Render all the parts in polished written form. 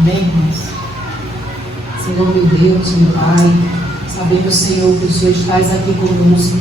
Amém, irmãos? Senhor meu Deus, meu Pai, sabemos, Senhor, que o Senhor estás aqui conosco.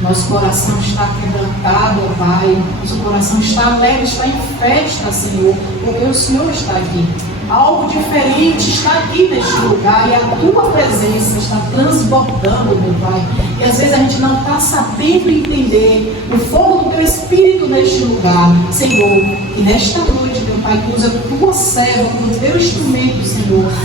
Nosso coração está quebrantado, ó Pai. Nosso coração está alegre, está em festa, Senhor, porque o Senhor está aqui. Algo diferente está aqui neste lugar e a Tua presença está transbordando, meu Pai. E às vezes a gente não está sabendo entender o fogo do Teu Espírito neste lugar, Senhor. E nesta noite, meu Pai, que usa a Tua serva como Teu instrumento, Senhor,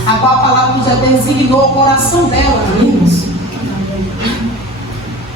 a qual a palavra nos designou o coração dela, amigos.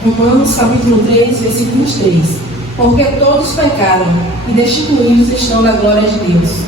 Romanos capítulo 3, versículo 3. Porque todos pecaram e destituídos estão da glória de Deus.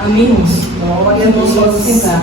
Amém, irmãos? Glória a Deus, pode sentar.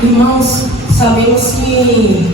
Irmãos, sabemos que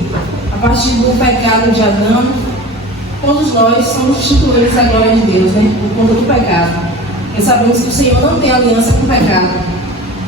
a partir do pecado de Adão, todos nós somos destituídos da glória de Deus, né? Por conta do pecado. E sabemos que o Senhor não tem aliança com o pecado.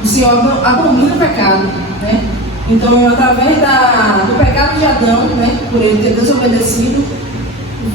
O Senhor abomina o pecado, né? Então, através do pecado de Adão, né, por ele ter desobedecido,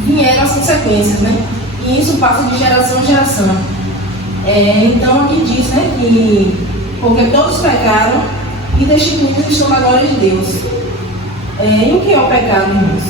vieram as consequências, né? E isso passa de geração em geração. Então, aqui diz, né, que porque todos pecaram e destituídos estão na glória de Deus. E o que é o pecado, irmãos?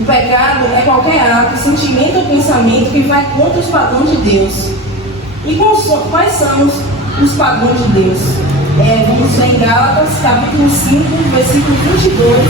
O pecado é qualquer ato, sentimento ou pensamento que vai contra os padrões de Deus. E quais são os padrões de Deus? Vamos ver em Gálatas, capítulo 5, versículo 22 e 23.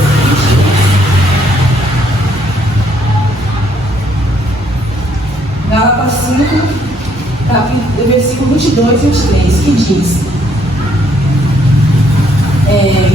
Gálatas 5, versículo 22 e 23, que diz: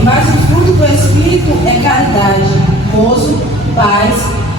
mas o fruto do Espírito é caridade, gozo, paz,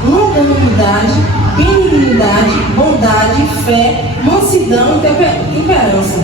longanimidade, benignidade, bondade, fé, mansidão e temperança.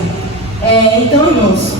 Então, irmãos,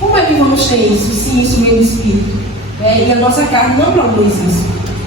como é que vamos ter isso, se isso vem do Espírito? E a nossa carne não produz isso.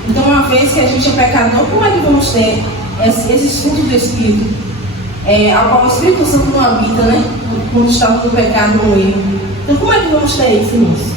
Então, uma vez que a gente é pecador, como é que vamos ter esses frutos do Espírito? Ao qual o Espírito Santo não habita, né? Quando estamos no pecado, no erro. Então, como é que vamos ter isso, irmãos?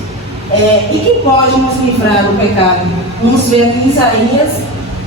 E quem pode nos livrar do pecado? Vamos ver aqui em Isaías,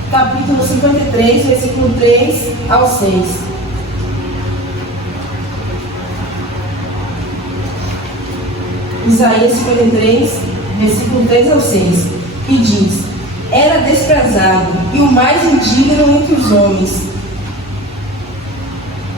capítulo 53, versículo 3 ao 6. Isaías 53, versículo 3 ao 6, que diz: era desprezado e o mais indigno entre os homens,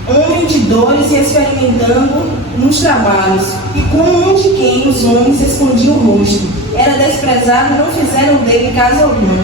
homem de dores e experimentando nos trabalhos, e como um de quem os homens escondiam o rosto. Era desprezado e não fizeram dele caso algum.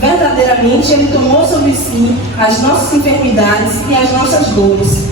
Verdadeiramente ele tomou sobre si as nossas enfermidades e as nossas dores.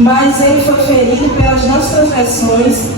Mas ele foi ferido pelas nossas transgressões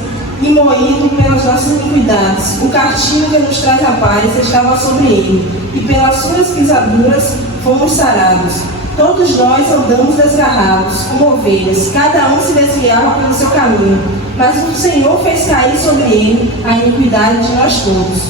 e moído pelas nossas iniquidades. O castigo que nos traz a paz estava sobre ele, e pelas suas pisaduras fomos sarados. Todos nós andamos desgarrados, como ovelhas, cada um se desviava pelo seu caminho. Mas o Senhor fez cair sobre ele a iniquidade de nós todos.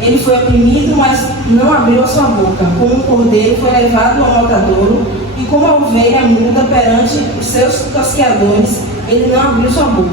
Ele foi oprimido, mas não abriu a sua boca. Como um cordeiro foi levado ao matadouro, e como a ovelha muda perante os seus tosqueadores, ele não abriu sua boca.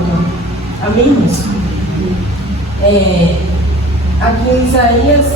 Amém, irmãos? Aqui em Isaías,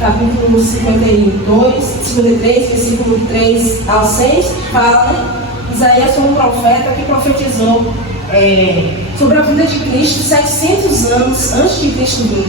capítulo 53, versículo 3 ao 6, fala, né? Isaías foi um profeta que profetizou sobre a vida de Cristo 700 anos antes de Cristo vir.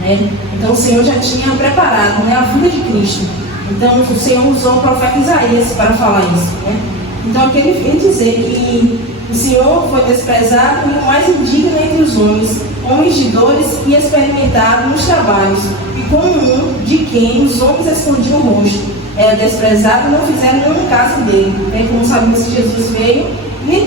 Né? Então o Senhor já tinha preparado, né, a vida de Cristo. Então o Senhor usou o profeta Isaías para falar isso. Né? Então aqui ele vem dizer que o Senhor foi desprezado e o mais indigno entre os homens, homens de dores e experimentado nos trabalhos, e como um de quem os homens escondiam o rosto. Era desprezado e não fizeram nenhum caso dele. Né? Como sabemos que Jesus veio, nem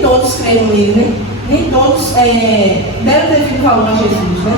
todos creram nele, né? Nem todos deram devido valor a Jesus. Né?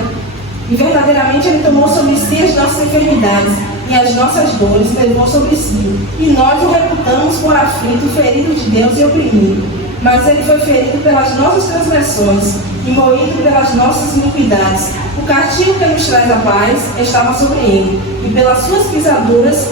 E verdadeiramente ele tomou sobre si as nossas enfermidades e as nossas dores levou sobre si. E nós o reputamos por aflito, ferido de Deus e oprimido. Mas ele foi ferido pelas nossas transgressões e moído pelas nossas iniquidades. O castigo que nos traz a paz estava sobre ele, e pelas suas pisaduras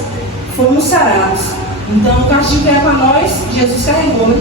fomos sarados. Então o castigo que era para nós, Jesus carregou. Né?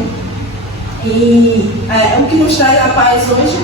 E o que nos traz a paz hoje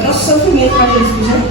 trouxe sofrimento para Jesus. Né?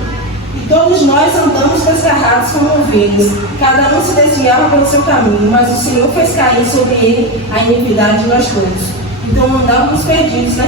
E E todos nós andamos desgarrados como ovelhas, cada um se desviava pelo seu caminho, mas o Senhor fez cair sobre ele a iniquidade de nós todos. Então andávamos perdidos, né?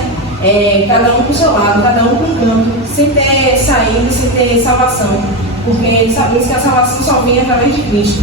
Cada um para o seu lado, cada um para um canto, sem ter saída, sem ter salvação, porque sabemos que a salvação só vem através de Cristo.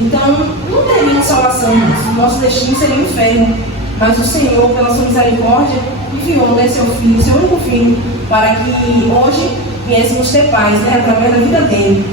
Então não teríamos salvação, nosso destino seria o inferno, mas o Senhor, pela sua misericórdia, enviou, né, seu filho, seu único filho, para que hoje viéssemos ter paz, né, através da vida dele.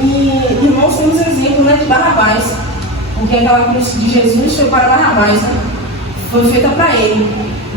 E irmãos, temos o exemplo, né, de Barrabás, porque aquela cruz de Jesus foi para Barrabás, né? Foi feita para ele,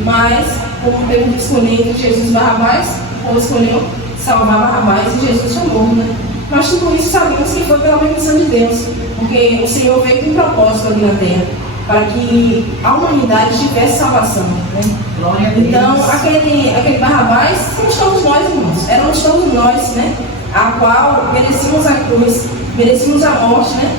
mas como teve que escolher entre Jesus e Barrabás, o povo escolheu salvar Barrabás e Jesus foi morto, né? Mas tudo isso sabemos que foi pela permissão de Deus, porque o Senhor veio com um propósito aqui na terra, para que a humanidade tivesse salvação, né? Glória a Deus. Então, aquele Barrabás, somos todos nós, irmãos, éramos todos nós, né? A qual merecíamos a cruz, merecíamos a morte, né?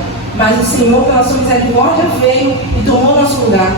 Mas o Senhor, pela sua misericórdia, veio e tomou nosso lugar.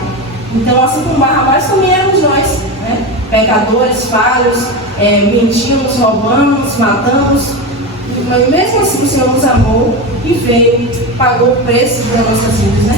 Então, assim como Barrabás, também éramos nós, né? Pecadores, falhos, mentimos, roubamos, matamos. Mas mesmo assim, o Senhor nos amou e veio, pagou o preço das nossas vidas, né?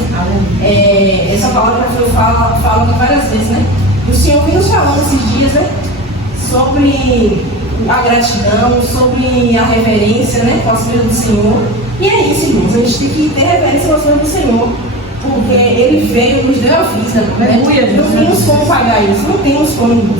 Essa palavra foi falada várias vezes, né? O Senhor vem nos falando esses dias, né? Sobre a gratidão, sobre a reverência, né? Com as coisas do Senhor. E é isso, irmãos. A gente tem que ter reverência com as coisas do Senhor. Porque Ele veio, nos deu a vida, né? Não temos como pagar isso, não temos como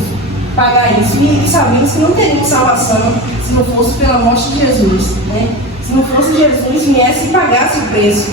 pagar isso. E sabemos que não teríamos salvação se não fosse pela morte de Jesus, né? Se não fosse Jesus viesse e pagasse o preço.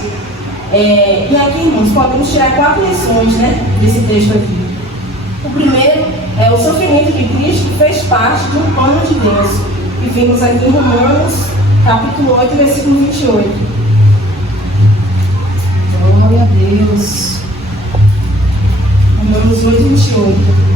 E aqui, irmãos, podemos tirar 4 lições, né, desse texto aqui. O primeiro é o sofrimento de Cristo fez parte de um plano de Deus. E vimos aqui em Romanos, capítulo 8, versículo 28. Glória a Deus. Romanos 8, 28.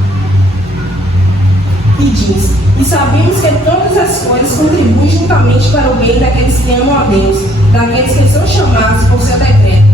E diz: e sabemos que todas as coisas contribuem juntamente para o bem daqueles que amam a Deus, daqueles que são chamados por seu decreto.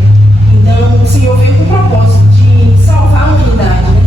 Então, o Senhor veio com o propósito de salvar a humanidade, né?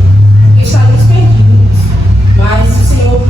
Porque estaríamos perdidos. Mas o Senhor,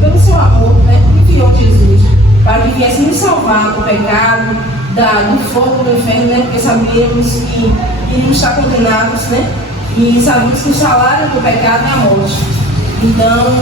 pelo seu amor, né, enviou Jesus para que viesse nos salvar do pecado, do fogo do inferno, né? Porque sabíamos que iríamos estar condenados, né? E sabíamos que o salário do pecado é a morte. Então,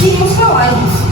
queríamos falar isso.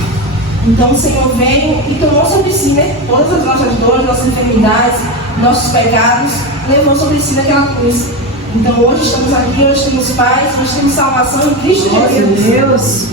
Então, o Senhor veio e tomou sobre si, né, todas as nossas dores, nossas enfermidades, nossos pecados, levou sobre si naquela cruz. Então, hoje estamos aqui, hoje temos paz, hoje temos salvação em Cristo Jesus. Deus.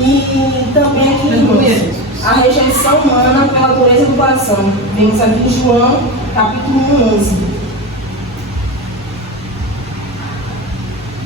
E também aqui, a rejeição humana pela dureza do coração. Vemos aqui em João, capítulo 11,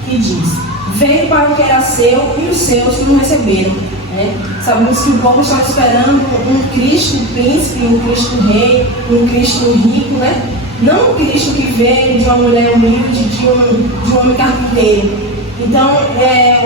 que diz: veio para o que era seu e os seus não receberam, né? Sabemos que o povo estava esperando um Cristo príncipe, um Cristo rei, um Cristo rico, né? Não um Cristo que veio de uma mulher humilde, de um homem carpinteiro. Então,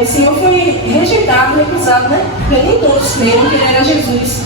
o Senhor foi rejeitado, recusado, né? Porque nem todos creram que Ele era Jesus,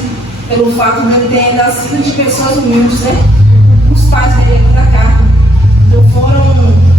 pelo fato de Ele ter nascido de pessoas humildes, né? Os pais dele aqui na carta. Então, foram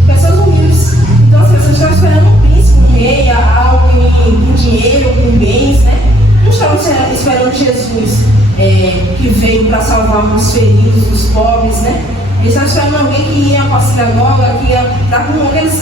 pessoas humildes. Então, as pessoas estavam esperando um príncipe, um rei, algo com dinheiro, com bens, né? Não estavam esperando Jesus, que veio para salvar os feridos, os pobres, né? Eles estavam esperando alguém que ia para a sinagoga, que ia dar com aquelas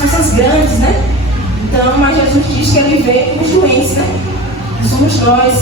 pessoas grandes, né? Então, mas Jesus diz que Ele veio com os doentes, né? Que somos nós,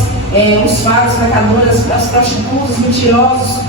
os fados, os pecadores, as prostitutas, os mentirosos.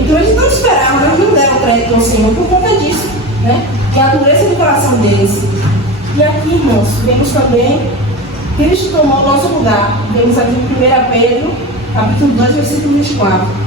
Então, eles não esperavam, eles não deram crédito ao Senhor por conta disso, né? E a dureza do coração deles. E aqui, irmãos, vemos também Cristo tomou o nosso lugar. Vemos aqui em 1 Pedro, capítulo 2, versículo 24.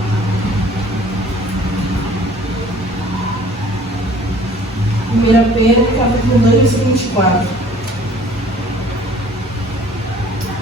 1 Pedro, capítulo 2, versículo 24.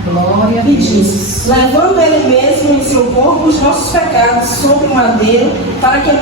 Glória a E Deus. diz: levando Ele mesmo em seu corpo os nossos pecados sobre o madeiro, para que,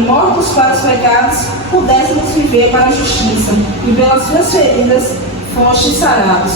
mortos para os pecados, pudéssemos viver para a justiça, e pelas suas feridas fostes sarados.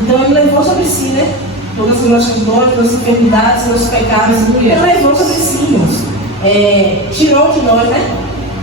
Então Ele levou sobre si, né, todas as nossas dores, nossas enfermidades, nossos pecados. Ele levou sobre si, irmãos. Tirou de nós, né?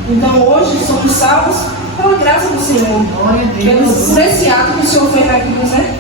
Então hoje somos salvos pela graça do Senhor. Glória a Deus. Por esse ato que o Senhor fez na cruz, né?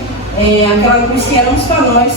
Aquela cruz que éramos para nós.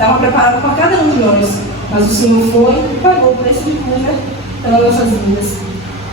estava preparado para cada um de nós. Mas o Senhor foi e pagou por esse cruz, né? Pelas nossas vidas.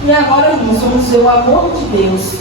E agora, irmãos, vamos ver o amor de Deus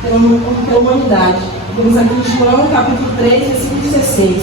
pela humanidade. Vamos aqui em João, capítulo 3, versículo 16.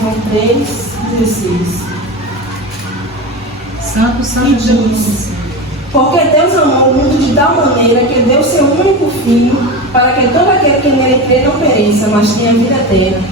João 3, 16. Santo E diz: porque Deus amou o mundo de tal maneira que deu seu único Filho, para que todo aquele que nele crê não pereça, mas tenha vida eterna.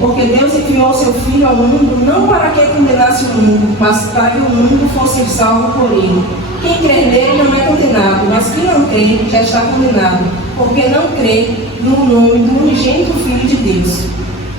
Porque Deus enviou seu Filho ao mundo, não para que condenasse o mundo, mas para que o mundo fosse salvo por ele. Quem crê nele não é condenado, mas quem não crê já está condenado, porque não crê no nome do unigênito Filho de Deus.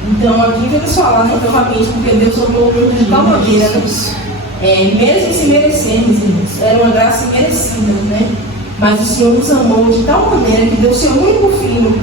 Então aqui vamos falar novamente, porque Deus amou o mundo de tal maneira, mesmo se merecemos, irmãos, era uma graça merecida, né? Mas o Senhor nos amou de tal maneira que deu seu único Filho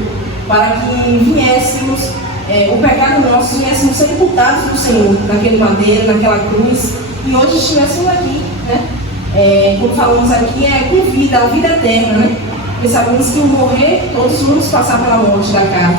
para que viéssemos, o pecado nosso, viéssemos sepultados do Senhor, naquele madeiro, naquela cruz, e hoje estivéssemos aqui, né? Como falamos aqui, com vida, a vida eterna, né? Porque sabemos que o morrer, todos vamos passar pela morte da carne,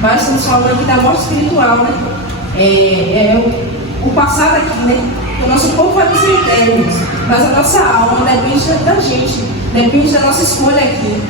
mas estamos falando aqui da morte espiritual, né? O passado aqui, né? O nosso corpo vai para o cemitério, mas a nossa alma depende da gente, depende da nossa escolha aqui.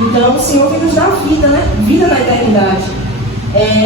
Então o Senhor vem nos dar vida, né? Vida na eternidade.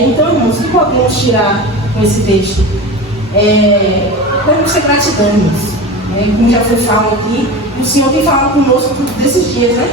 Então, irmãos, o que podemos tirar com esse texto? Devemos ter gratidão, irmãos. Como já foi falado aqui, o Senhor tem falado conosco desses dias, né?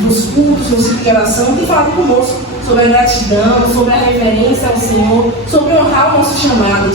Nos cultos, no ciclo de oração, tem falado conosco sobre a gratidão, sobre a reverência ao Senhor, sobre honrar o nosso chamado,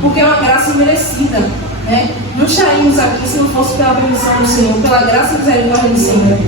porque é uma graça merecida, né? Não estaríamos aqui se não fosse pela permissão do Senhor, pela graça e misericórdia do Senhor.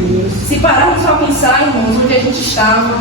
Se pararmos para pensar, irmãos, onde a gente estava,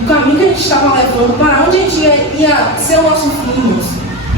o caminho que a gente estava levando, para onde a gente ia ser o nosso fim, irmãos.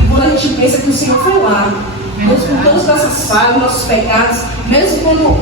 E quando a gente pensa que o Senhor foi lá, mesmo com todas as nossas falhas, nossos pecados, mesmo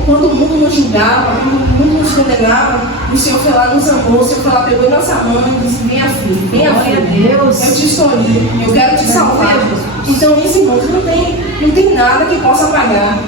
quando o mundo nos julgava, quando o mundo nos condenava, o Senhor foi lá, nos amou, o Senhor foi lá, pegou em nossa mão e disse: venha filho, venha filho, eu te escolhi, eu quero te salvar. Então isso, irmãos, não tem nada que possa pagar,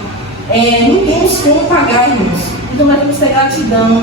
não temos como pagar, irmãos. Então nós temos que ter gratidão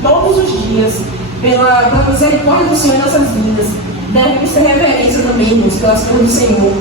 todos os dias pela misericórdia do Senhor em nossas vidas. Devemos ter reverência também, irmãos, pelas coisas do Senhor.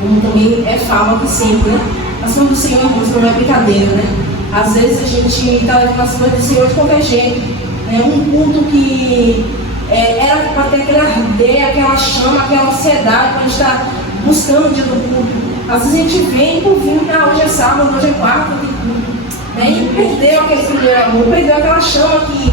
Como também fala que sempre, né? As coisas do Senhor, irmãos, não é brincadeira, né? Às vezes a gente está levando as coisas do Senhor de qualquer jeito, né? Um culto que era para ter aquele arder, aquela chama, aquela ansiedade, para a gente estar buscando o dia do culto. Às vezes a gente vem por vir, hoje é sábado, hoje é quarta, tem culto, né? E perdeu aquele primeiro amor, perdeu aquela chama que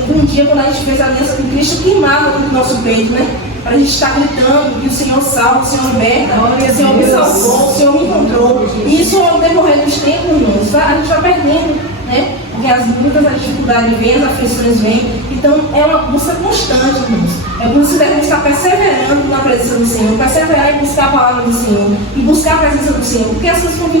um dia, quando a gente fez a aliança com Cristo, queimava no nosso peito, né? Para a gente estar gritando que o Senhor salva, o Senhor liberta, o Senhor me salvou, o Senhor me encontrou. E isso, ao decorrer dos tempos, irmãos, a gente vai perdendo, né? Porque as lutas, as dificuldades vêm, as aflições vêm. Então, é uma busca constante, irmãos. É por isso que devemos estar perseverando na presença do Senhor, perseverar em buscar a palavra do Senhor e buscar a presença do Senhor, porque as coisas vão vir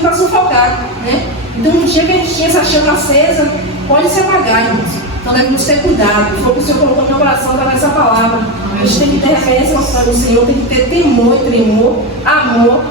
para sufocar, né? Então, no dia que a gente tinha essa chama acesa, pode se apagar, irmãos. Então devemos ter cuidado. Foi o que o Senhor colocou no meu coração através dessa palavra. A gente tem que ter referência ao Senhor do Senhor, tem que ter temor e tremor, amor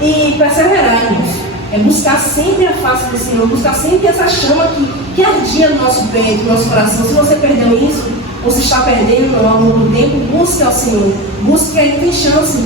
e perseverar, irmãos. Buscar sempre a face do Senhor, buscar sempre essa chama que ardia no nosso peito, no nosso coração. Se você perdeu isso, ou se está perdendo ao longo do tempo, busque ao Senhor. Busque que Ele tem chance,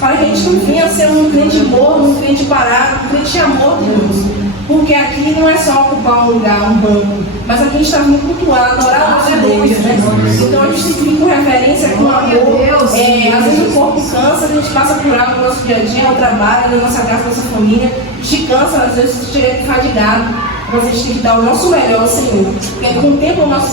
para que a gente não venha a ser um crente morno, um crente parado, um crente de amor de Deus. Porque aqui não é só ocupar um lugar, um banco, mas aqui a gente está vindo cultuar, adorar o nosso Deus, né? Então a gente tem que vir com referência, com amor. Às vezes o corpo cansa, a gente passa por algo no nosso dia a dia, no trabalho, na nossa casa, na nossa família. A gente cansa, às vezes chega fadigado, mas a gente tem que dar o nosso melhor ao Senhor, porque contempla o nosso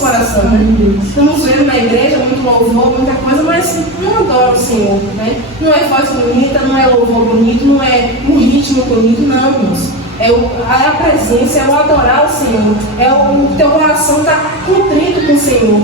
coração, né? Estamos vendo na igreja muito louvor, muita coisa, mas não adora o Senhor, né? Não é voz bonita, não é louvor bonito, não é um ritmo bonito, não, irmãos. É a presença, é o adorar o Senhor, é o teu coração estar contrito com o Senhor.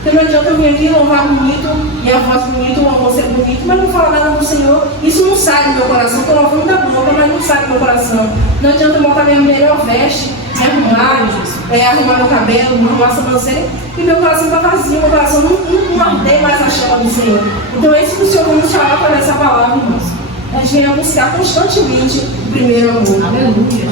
Porque não adianta eu vir aqui louvar bonito, e a voz bonita, o louvor ser bonito, mas não falar nada do Senhor. Isso não sai do meu coração, estou louvando da boca, mas não sai do meu coração. Não adianta eu botar minha melhor veste, arrumar meu cabelo, arrumar a sobrancelha, e meu coração está vazio, meu coração não arder mais a chama do Senhor. Então é isso que o Senhor vai nos falar através dessa palavra, irmãos. A gente venha buscar constantemente o primeiro amor. Aleluia.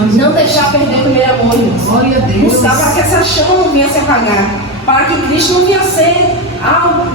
Não deixar perder o primeiro amor, irmãos. Glória a Deus. Buscar para que essa chama não venha se apagar. Para que Cristo não venha ser algo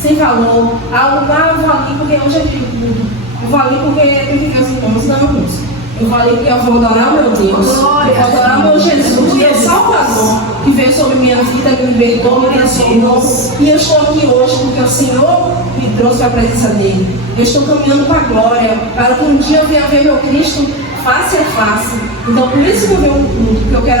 sem valor, algo lá eu vou ali porque hoje é dia de tudo, eu vou ali porque tem que ver os irmãos, não, irmãos. Eu falei porque eu vou adorar o meu Deus, eu vou adorar o meu Jesus, meu Salvador, que veio sobre minha vida, me libertou, me transformou. E eu estou aqui hoje porque o Senhor me trouxe para a presença dele. Eu estou caminhando para a glória, para que um dia eu venha ver meu Cristo face a face. Então por isso que eu venho um culto, porque eu quero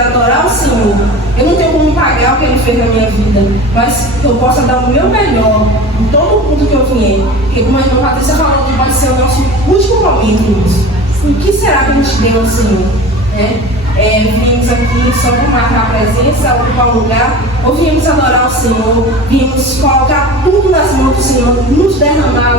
adorar o Senhor. Eu não tenho como pagar o que ele fez na minha vida, mas que eu possa dar o meu melhor em todo o culto que eu vier. Porque como a irmã Patrícia falou, que pode ser o nosso último momento nisso. O que será que a gente deu ao Senhor? Viemos aqui só para marcar a presença, ocupar um lugar, ou viemos adorar o Senhor, viemos colocar tudo nas mãos do Senhor, nos derramar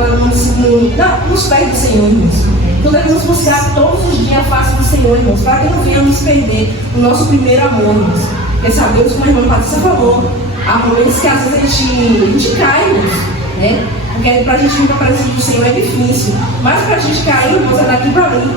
nos pés do Senhor, irmãos. Então devemos buscar todos os dias a face do Senhor, irmãos, para que não venhamos perder o nosso primeiro amor, irmãos. Porque sabemos, como a irmã Patrícia falou, há momentos que às vezes a gente cai, irmãos, né? Porque para a gente vir para a presença do Senhor é difícil, mas para a gente cair, irmãos, é daqui para ali.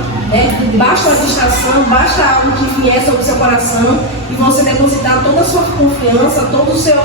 Basta a distração, basta algo que vier sobre o seu coração e você depositar toda a sua confiança, todo o seu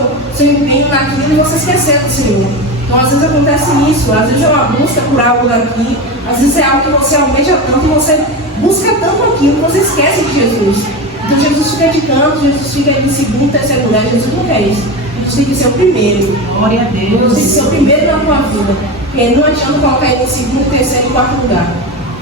empenho naquilo e você esquecer do Senhor. Então às vezes acontece isso, às vezes é uma busca por algo daqui, às vezes é algo que você almeja tanto e você busca tanto aquilo que você esquece de Jesus. Então Jesus fica de canto, Jesus fica em segundo, terceiro lugar, Jesus não quer isso. Jesus tem que ser o primeiro. Glória a Deus. Jesus tem que ser o primeiro na tua vida. Porque não adianta colocar ele em segundo, terceiro e quarto lugar.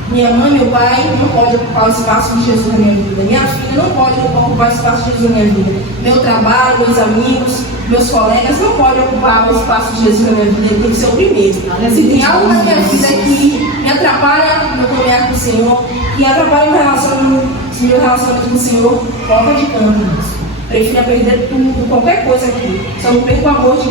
Minha mãe e meu pai não podem ocupar o espaço de Jesus na minha vida. Minha filha não pode ocupar o espaço de Jesus na minha vida. Meu trabalho, meus amigos, meus colegas não podem ocupar o espaço de Jesus na minha vida. Ele tem que ser o primeiro. Se tem algo na minha vida que me atrapalha no caminhar com o Senhor, que atrapalha meu relacionamento com o Senhor, coloca de canto, irmãos. Prefiro perder tudo, qualquer coisa aqui. Só não perco o amor de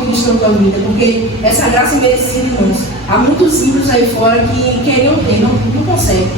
Cristo na tua vida, porque essa graça é merecida, irmãos. Há muitos ímpios aí fora que queriam ter, não conseguem.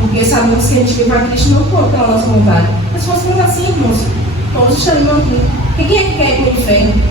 Porque sabemos que a gente veio para Cristo não pela nossa vontade. Mas se fosse assim, irmãos, todos estariam aqui. Porque quem é que quer ir para o inferno?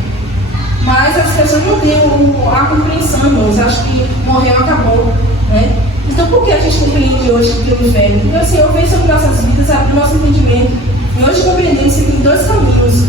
Mas as pessoas não têm a compreensão, irmãos. Acho que morreu, acabou, né? Então por que a gente compreende hoje que tem o inferno? Porque o Senhor veio sobre nossas vidas, abre o nosso entendimento. E hoje compreendemos que tem dois caminhos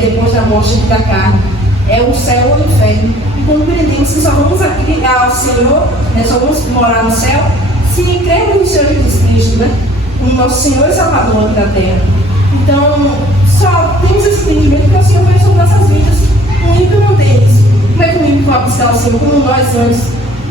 depois da morte da carne. É o céu ou o inferno. E compreendemos que só vamos aqui ao Senhor, só vamos morar no céu, se cremos no Senhor Jesus Cristo, né? Como nosso Senhor e Salvador aqui da terra. Então, só temos esse entendimento que o Senhor veio sobre nossas vidas. O ímpio não tem isso. Como é que o ímpio vai buscar o Senhor como nós antes?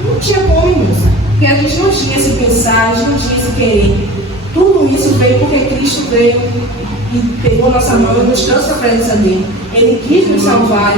Não tinha como, irmãos. Porque a gente não tinha esse pensar, a gente não tinha esse querer. Tudo isso veio porque Cristo veio e pegou nossa mão e nos trouxe a presença dele. Ele quis nos salvar.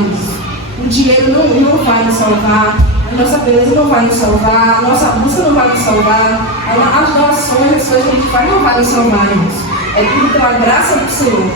O dinheiro não vai nos salvar, a nossa beleza não vai nos salvar, a nossa busca não vai nos salvar, as doações, as coisas que a gente faz não vai nos salvar, irmãos. É tudo pela graça do Senhor.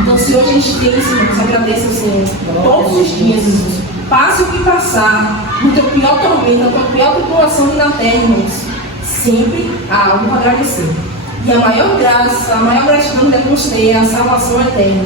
Então, se hoje a gente tem isso, irmãos, agradeça ao Senhor todos os dias, Jesus. Passe o que passar, no teu pior tormento, na tua pior tribulação na terra, irmãos. Sempre há algo para agradecer. E a maior graça, a maior gratidão que devemos ter é a salvação eterna.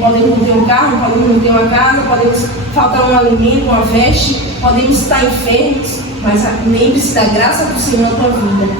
Podemos não ter um carro, podemos não ter uma casa, podemos faltar um alimento, uma veste, podemos estar enfermos, mas lembre-se da graça do Senhor na tua vida.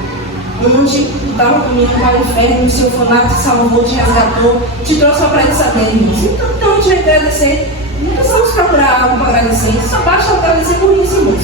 Onde tu estava caminhando para o inferno, o Senhor foi lá, te salvou, te resgatou, te trouxe a presença dele. Então a gente vai agradecer. Não precisamos procurar algo para agradecer, só basta agradecer por isso, irmãos.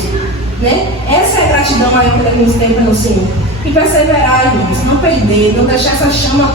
Essa é a gratidão maior que devemos ter pelo Senhor. E perseverar, irmãos, não perder, não deixar essa chama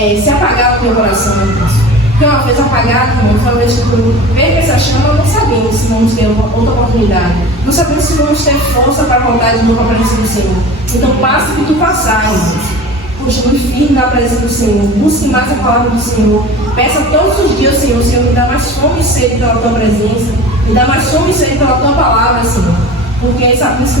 se apagar do teu coração, irmãos. Porque uma vez apagado, irmãos, uma vez que perca essa chama, não sabemos se vamos ter outra oportunidade. Não sabemos se vamos ter força para voltar de novo à presença do Senhor. Então, passe o que tu passar, irmãos. Continue firme na presença do Senhor. Busque mais a palavra do Senhor. Peça todos os dias ao Senhor: Senhor, me dá mais fome e sede pela tua presença. Me dá mais fome e sede pela tua palavra, Senhor. Porque sabemos que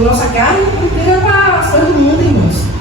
nossa carne inclina para as coisas do mundo, irmãos.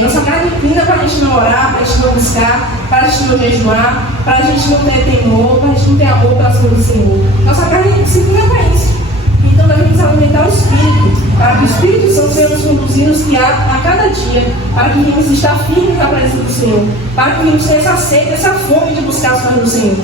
Nossa carne inclina para a gente não orar, para a gente não buscar, para a gente não jejuar, para a gente não ter temor, para a gente não ter amor pelas coisas do Senhor. Nossa carne se inclina para isso. Então devemos alimentar o Espírito, para que o Espírito Santo venha nos conduzir, nos guiar a cada dia, para que venhamos estar firmes na presença do Senhor, para que venhamos ter essa sede, essa fome de buscar as coisas do Senhor.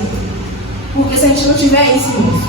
Porque se a gente não tiver isso, irmãos,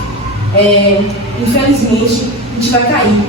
infelizmente, a gente vai cair,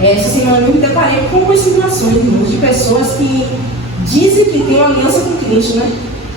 Essa semana eu me deparei com algumas situações, irmãos, de pessoas que dizem que têm uma aliança com Cristo,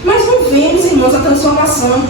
mas não vemos, irmãos, a transformação.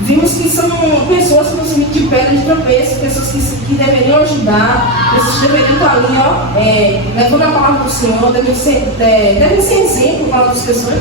Vimos que são pessoas que nos de pedra de tropeço, pessoas que deveriam ajudar, pessoas que deveriam estar ali, levando a palavra do Senhor, devem ser exemplo para outras pessoas.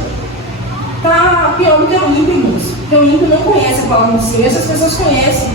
Está pior do que o ímpio, irmãos. Porque o ímpio não conhece a palavra do Senhor, essas pessoas conhecem.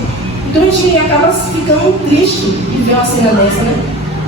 Então a gente acaba ficando triste de ver uma cena dessa, né?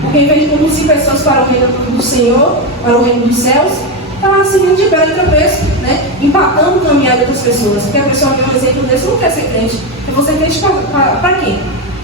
Porque em vez de conduzir pessoas para o reino do Senhor, para o reino dos céus, está seguindo de pedra e tropeço, né? Empatando o caminhar de outras pessoas. Porque a pessoa vê um exemplo desse não quer ser crente. Eu vou ser crente para quê?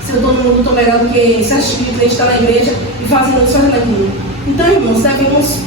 Se eu todo mundo estou melhor do que se assistir de crente, está na igreja e fazendo isso, fazendo aquilo. Então, irmãos, devemos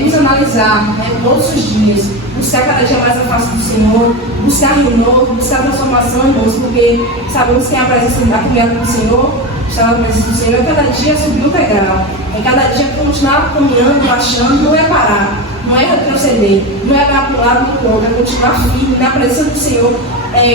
nos analisar, né, todos os dias, buscar cada dia mais a face do Senhor, buscar renovo, buscar transformação, irmãos, porque sabemos que a presença da caminhada do Senhor, estar na presença do Senhor, é cada dia subir um degrau, é cada dia continuar caminhando, achando, não é parar, não é retroceder, não é dar para um lado ou para o outro, é continuar firme na presença do Senhor,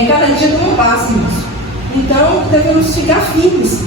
cada dia como um passo, irmãos. Então, devemos ficar firmes,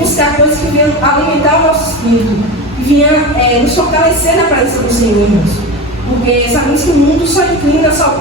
buscar coisas que venham alimentar o nosso espírito, que venham nos fortalecer na presença do Senhor, irmãos. Porque sabemos que o mundo só inclina, só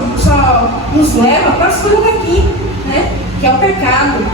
nos leva para as coisas daqui, né? Que é o pecado.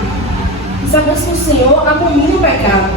E sabemos que o Senhor abomina o pecado.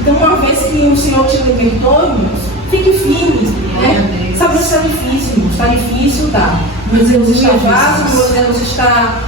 Então, uma vez que o Senhor te libertou, irmãos, fique firme, né? Sabemos que está difícil, irmãos, está difícil, tá? Meu Deus está vaso, meu Deus está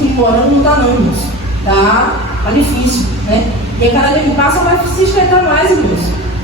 implorando, não está não, irmãos. Tá difícil, né? E a cada dia que passa vai se estreitar mais, irmãos.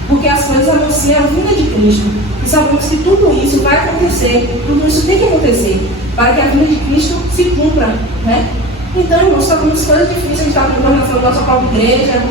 Porque as coisas anunciam a vinda de Cristo. E sabemos que tudo isso vai acontecer, tudo isso tem que acontecer, para que a vinda de Cristo se cumpra, né? Então, irmãos, sabemos coisas difíceis, a gente está procurando na nossa própria igreja,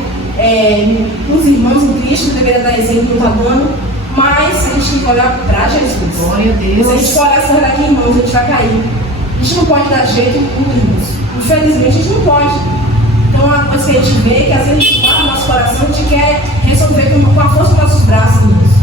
os irmãos em Cristo deveriam dar exemplo, não está dando, mas a gente tem que olhar para Jesus. Glória a Deus. Se a gente for olhar essa daqui, irmãos, a gente vai cair. A gente não pode dar jeito em tudo, irmãos. Infelizmente, a gente não pode. Então, uma coisa que a gente vê, que às vezes a gente guarda no nosso coração, a gente quer resolver com a força dos nossos braços, irmãos.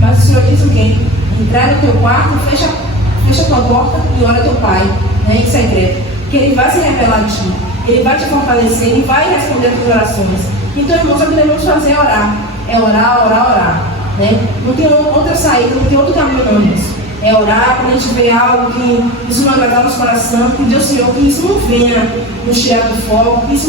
Mas o Senhor diz o quê? Entrar no teu quarto, fecha a tua porta e ora teu Pai, né, em segredo. Que Ele vai se revelar a ti, Ele vai te fortalecer, Ele vai responder as tuas orações. Então, irmãos, o que devemos fazer é orar. É orar, orar, orar. Né? Não tem outra saída, não tem outro caminho, não, irmãos. É orar quando a gente vê algo que isso não agradar nosso coração, pedir ao Senhor que isso não venha nos tirar do foco, que isso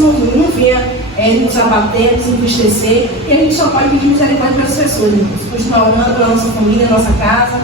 não venha nos abater, nos entristecer, e a gente só pode pedir misericórdia para as pessoas, irmãos. Continuar orando pela nossa família, nossa casa,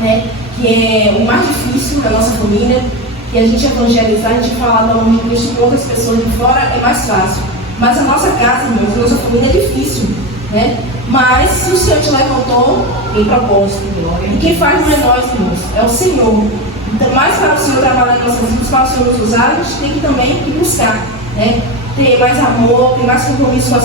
né? Que é o mais difícil da nossa família, que a gente evangelizar, a gente falar do nome de Cristo com outras pessoas de fora é mais fácil. Mas a nossa casa, irmãos, a nossa família é difícil, né? Mas se o Senhor te levantou, tem propósito. E quem faz não é nós, irmãos, é o Senhor. Então, mais para o Senhor trabalhar em nossas vidas, para o Senhor nos usar, a gente tem que também buscar, né? Ter mais amor, ter mais compromisso com as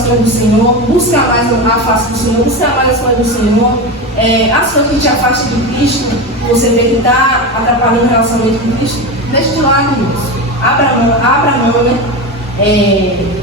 coisas do Senhor, buscar mais a face do Senhor, buscar mais as coisas do Senhor. As coisas que te afastam de Cristo, você vê que está atrapalhando o relacionamento com Cristo, deixa de lado, irmãos. Abra a mão, né?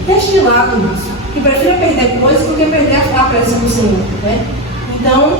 Deixa de lado, irmãos. Que prefira perder coisas do que perder a presença do Senhor, né? Então,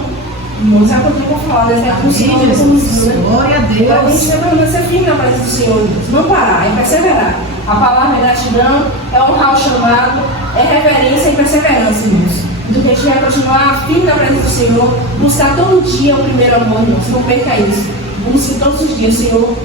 irmãos, é o que eu tenho para falar, né? O Senhor Jesus, né? Glória a Deus. A gente vai permanecer firme na presença do Senhor, irmãos. Não parar, é perseverar. A palavra é gratidão, é honrar o chamado, é reverência e perseverança, irmãos. Então, a gente vai continuar firme na presença do Senhor, buscar todo dia o primeiro amor, irmãos. Não perca isso. Busque todos os dias, Senhor.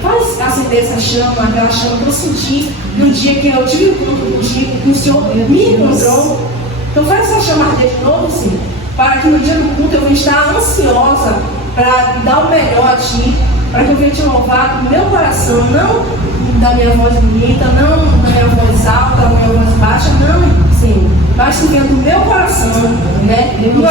Faz acender essa chama, aquela chama que eu senti no dia que eu tive o encontro contigo, que o Senhor me encontrou. Então faz essa chama arder de novo, Senhor, para que no dia do culto eu venha estar ansiosa para dar o melhor a Ti, para que eu venha Te louvar do meu coração, não da minha voz bonita, não da minha voz alta, da minha voz baixa, não, Senhor, mas que venha do meu coração, né? E a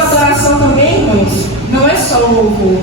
adoração também, irmãos, não é só o louvor.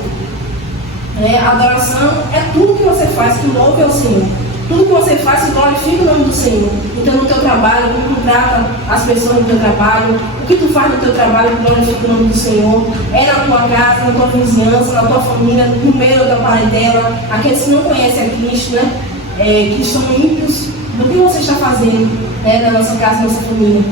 A adoração é tudo que você faz que louve ao Senhor. Tudo que você faz que glorifica o nome do Senhor. Então, no teu trabalho, como tu trata as pessoas no teu trabalho, o que tu faz no teu trabalho que glorifica o nome do Senhor, na tua casa, na tua vizinhança, na tua família, no meio da parentela, aqueles que não conhecem a Cristo, né? Que estão ímpios, do que você está fazendo na nossa casa, na nossa família.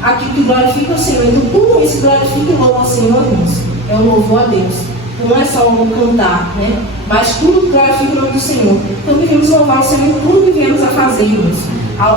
Aquilo que glorifica o Senhor. Então, tudo isso glorifica e louva ao Senhor, irmãos. É o louvor a Deus. Não é só o cantar, né? Mas tudo que glorifica o nome do Senhor. Então devemos louvar o Senhor em tudo que viemos a fazer, irmãos.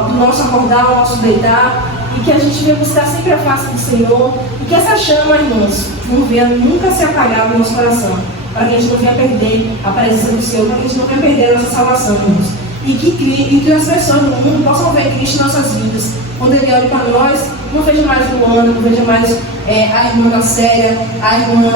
Do nosso acordar, ao nosso deitar, e que a gente venha buscar sempre a face do Senhor, e que essa chama, irmãos, não venha nunca se apagar no nosso coração. para que a gente não venha perder a presença do Senhor, para que a gente não venha perder a nossa salvação, irmãos. E que as pessoas no mundo possam ver Cristo em nossas vidas. Quando Ele olha para nós, não veja mais Luana, não veja mais a irmã da Célia, a irmã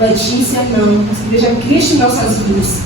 Letícia, não. Mas veja Cristo em nossas vidas.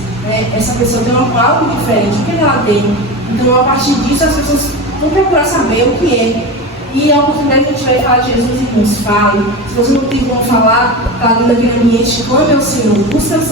Essa pessoa tem algo diferente, o que ela tem. Então, a partir disso, as pessoas vão procurar saber o que é. E a oportunidade que a gente vai falar de Jesus, irmãos, fale. Se você não tem como falar, está ali naquele ambiente, clame ao Senhor, busca o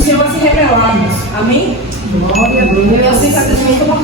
Senhor vai se revelar, irmãos. Amém? Glória a Deus. Eu sei que a pessoa